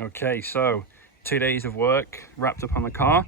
Okay, so 2 days of work wrapped up on the car.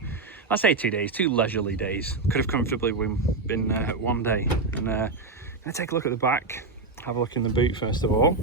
I say 2 days, 2 leisurely days. Could have comfortably been 1 day. And I'm gonna take a look at the back, have a look in the boot first of all,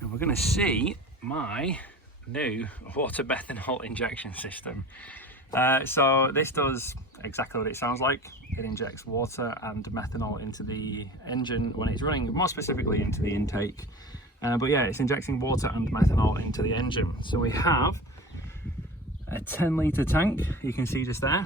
and we're gonna see my new water methanol injection system. So this does exactly what it sounds like. It injects water and methanol into the engine when it's running, more specifically into the intake. But yeah, it's injecting water and methanol into the engine. So we have a 10-litre tank, you can see just there.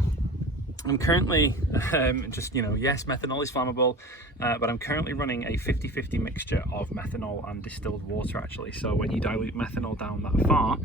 I'm currently yes, methanol is flammable, but I'm currently running a 50-50 mixture of methanol and distilled water actually. So when you dilute methanol down that far,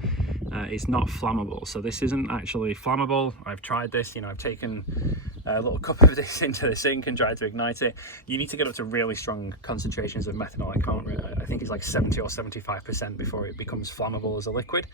it's not flammable. So this isn't actually flammable. I've tried this, I've taken a little cup of this into the sink and tried to ignite it. You need to get up to really strong concentrations of methanol. I think it's like 70 or 75% before it becomes flammable as a liquid.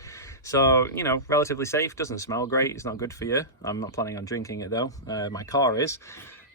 So, relatively safe, doesn't smell great, it's not good for you. I'm not planning on drinking it though, my car is.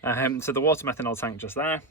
So the water methanol tank just there.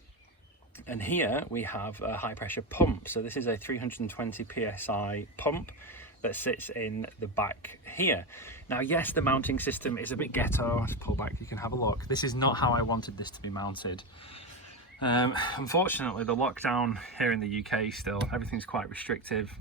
And here we have a high pressure pump. So this is a 320 PSI pump that sits in the back here. Now, yes, the mounting system is a bit ghetto. Let's pull back, you can have a look. This is not how I wanted this to be mounted. Unfortunately, the lockdown here in the UK still, everything's quite restrictive.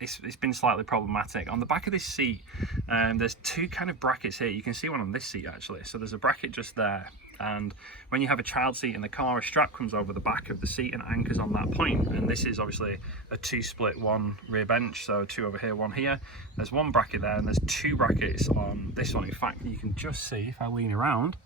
It's been slightly problematic. On the back of this seat, there's 2 kind of brackets here. You can see one on this seat actually. So there's a bracket just there. And when you have a child seat in the car, a strap comes over the back of the seat and anchors on that point. And this is obviously a 2-split, 1 rear bench, so 2 over here, 1 here. There's 1 bracket there, and there's 2 brackets on this one. In fact, you can just see, if I lean around,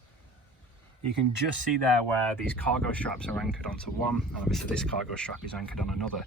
you can just see there where these cargo straps are anchored onto one, and obviously this cargo strap is anchored on another.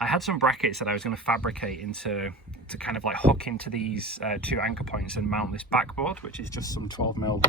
I had some brackets that I was going to fabricate to kind of like hook into these 2 anchor points and mount this backboard, which is just some 12mm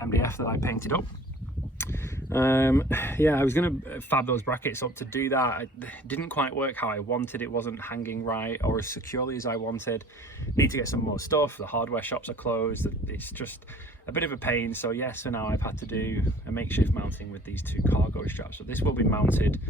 MDF that I painted up. Yeah, I was going to fab those brackets up to do that. It didn't quite work how I wanted. It wasn't hanging right or as securely as I wanted. Need to get some more stuff. The hardware shops are closed. It's just a bit of a pain. So yes, so now I've had to do a makeshift mounting with these 2 cargo straps. So this will be mounted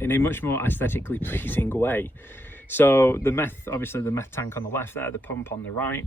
in a much more aesthetically pleasing way. So obviously the meth tank on the left there, the pump on the right.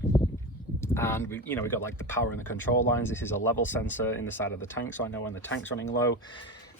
And we got like the power and the control lines. This is a level sensor in the side of the tank, so I know when the tank's running low.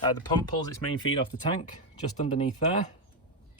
The pump pulls its main feed off the tank just underneath there,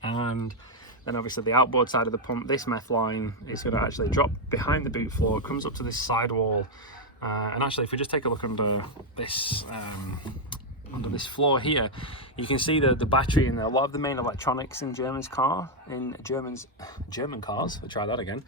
and then obviously the outboard side of the pump, this meth line is going to actually drop behind the boot floor, comes up to this sidewall, and actually if we just take a look under this floor here, you can see the battery and a lot of the main electronics in German cars, we'll try that again,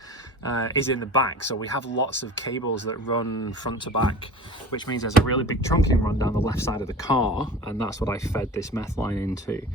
is in the back. So we have lots of cables that run front to back, which means there's a really big trunking run down the left side of the car, and that's what I fed this meth line into.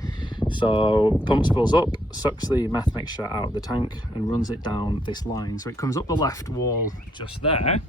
So pump spools up, sucks the meth mixture out of the tank and runs it down this line. So it comes up the left wall just there,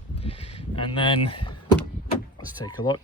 and then let's take a look.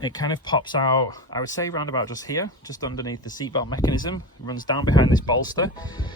It kind of pops out, I would say round about just here, just underneath the seatbelt mechanism. It runs down behind this bolster.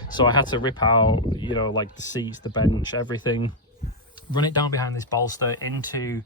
So I had to rip out, like the seats, the bench, everything. Run it down behind this bolster into,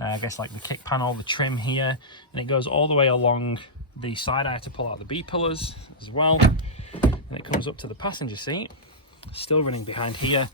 I guess like the kick panel, the trim here. And it goes all the way along the side. I had to pull out the B-pillars as well. And it comes up to the passenger seat, still running behind here.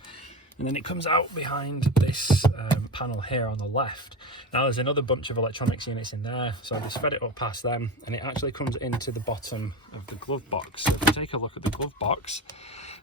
And then it comes out behind this panel here on the left. Now there's another bunch of electronics units in there, so I just fed it up past them, and it actually comes into the bottom of the glove box. So if you take a look at the glove box,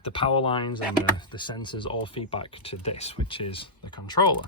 the power lines and the sensors all feed back to this, which is the controller.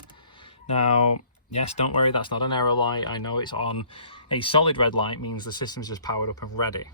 Now, yes, don't worry, that's not an error light. I know it's on. A solid red light means the system's just powered up and ready.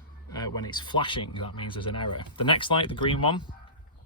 When it's flashing, that means there's an error. The next light, the green one,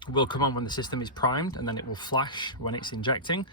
will come on when the system is primed, and then it will flash when it's injecting.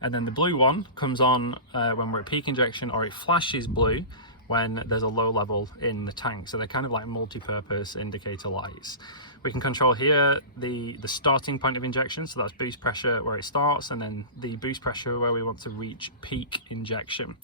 And then the blue one comes on when we're at peak injection, or it flashes blue when there's a low level in the tank. So they're kind of like multi-purpose indicator lights. We can control here the starting point of injection, so that's boost pressure where it starts, and then the boost pressure where we want to reach peak injection.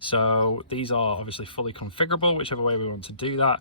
So these are obviously fully configurable, whichever way we want to do that.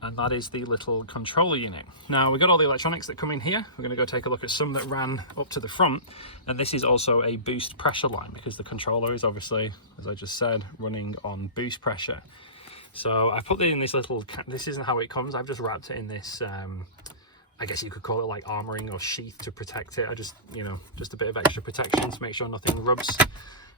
And that is the little controller unit. Now we've got all the electronics that come in here. We're going to go take a look at some that ran up to the front, and this is also a boost pressure line because the controller is obviously, as I just said, running on boost pressure. So I put it in this little, this isn't how it comes, I've just wrapped it in this I guess you could call it like armoring or sheath to protect it. I just, you know, just a bit of extra protection to make sure nothing rubs.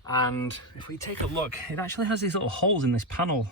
And if we take a look, it actually has these little holes in this panel,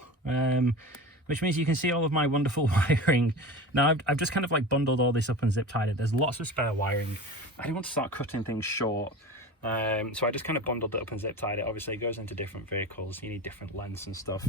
which means you can see all of my wonderful wiring. Now I've just kind of like bundled all this up and zip tied it. There's lots of spare wiring. I didn't want to start cutting things short. So I just kind of bundled it up and zip tied it. Obviously it goes into different vehicles, you need different lengths and stuff.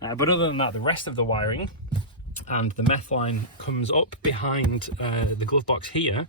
But other than that, the rest of the wiring and the meth line comes up behind the glove box here,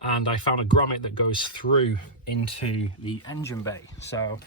and I found a grommet that goes through into the engine bay. So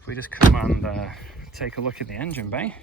if we just come and take a look at the engine bay,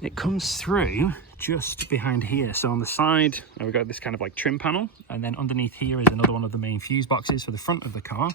it comes through just behind here. So on the side we've got this kind of like trim panel, and then underneath here is another one of the main fuse boxes for the front of the car,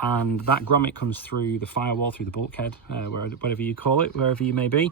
and that grommet comes through the firewall, through the bulkhead, whatever you call it, wherever you may be,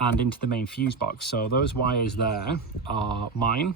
and into the main fuse box. So those wires there are mine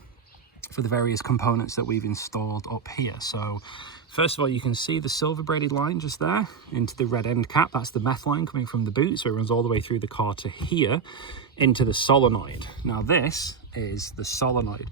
for the various components that we've installed up here. So first of all, you can see the silver braided line just there into the red end cap. That's the meth line coming from the boot, so it runs all the way through the car to here into the solenoid. Now this is the solenoid.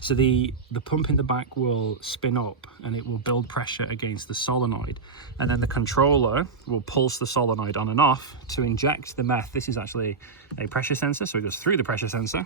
So the pump in the back will spin up and it will build pressure against the solenoid, and then the controller will pulse the solenoid on and off to inject the meth. This is actually a pressure sensor, so it goes through the pressure sensor,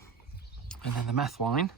and then the meth line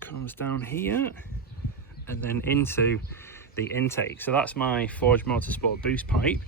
comes down here and then into the intake. So that's my Forged Motorsport boost pipe,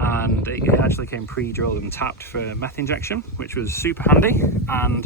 and it actually came pre-drilled and tapped for meth injection, which was super handy. And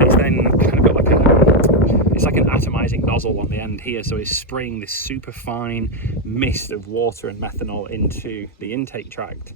it's then kind of got like it's like an atomizing nozzle on the end here, so it's spraying this super fine mist of water and methanol into the intake tract.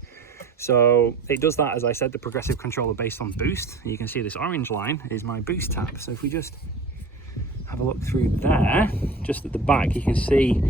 So it does that, as I said, the progressive controller based on boost. You can see this orange line is my boost tap. So if we just have a look through there, just at the back, you can see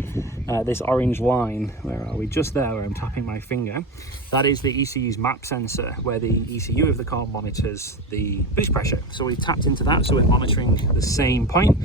this orange line. Where are we? Just there, where I'm tapping my finger. That is the ECU's map sensor, where the ECU of the car monitors the boost pressure. So we tapped into that, so we're monitoring the same point.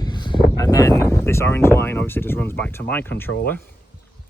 And then this orange line obviously just runs back to my controller,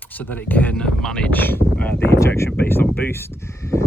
so that it can manage the injection based on boost.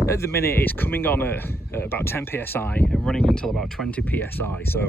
At the minute it's coming on at about 10 psi and running until about 20 psi. So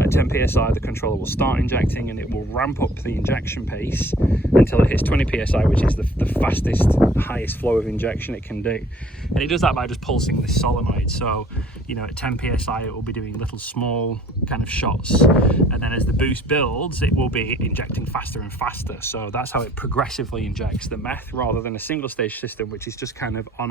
at 10 psi the controller will start injecting, and it will ramp up the injection pace until it hits 20 psi, which is the fastest, highest flow of injection it can do. And it does that by just pulsing this solenoid. So, you know, at 10 psi it will be doing little small kind of shots, and then as the boost builds it will be injecting faster and faster. So that's how it progressively injects the meth, rather than a single stage system which is just kind of on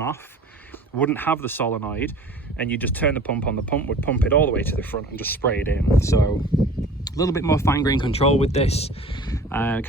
off. Wouldn't have the solenoid, and you just turn the pump on, the pump would pump it all the way to the front and just spray it in. So a little bit more fine-grained control with this. I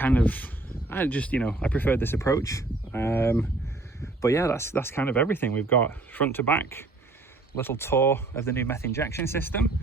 preferred this approach. But yeah, that's kind of everything. We've got front to back little tour of the new meth injection system.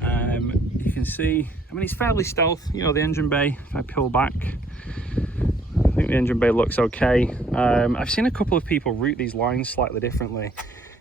You can see, I mean, it's fairly stealth. You know, the engine bay, if I peel back, I think the engine bay looks okay. I've seen a couple of people route these lines slightly differently.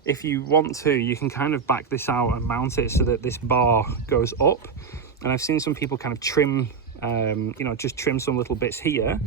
If you want to, you can kind of back this out and mount it so that this bar goes up. And I've seen some people kind of trim, just trim some little bits here,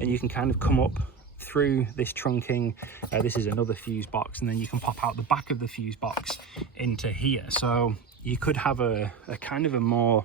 and you can kind of come up through this trunking. This is another fuse box, and then you can pop out the back of the fuse box into here. So you could have a kind of a more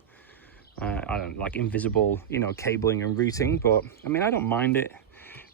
like invisible, cabling and routing. But I mean, I don't mind it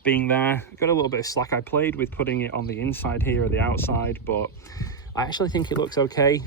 being there. Got a little bit of slack I played with putting it on the inside here or the outside, but I actually think it looks okay.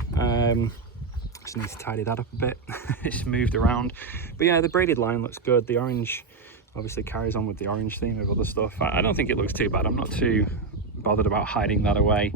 Just need to tidy that up a bit. It's moved around, but yeah, the braided line looks good. The orange obviously carries on with the orange theme of other stuff. I don't think it looks too bad. I'm not too bothered about hiding that away.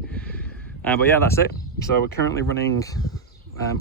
But yeah, that's it. So we're currently running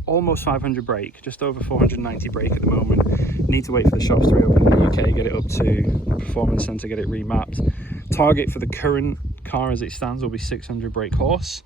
almost 500 brake, just over 490 brake at the moment. Need to wait for the shops to reopen in the UK, get it up to the performance centre, get it remapped. Target for the current car as it stands will be 600 brake horse.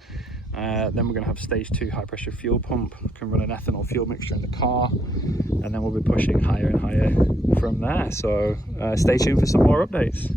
Then we're going to have stage 2 high pressure fuel pump, can run an ethanol fuel mixture in the car, and then we'll be pushing higher and higher from there. So stay tuned for some more updates.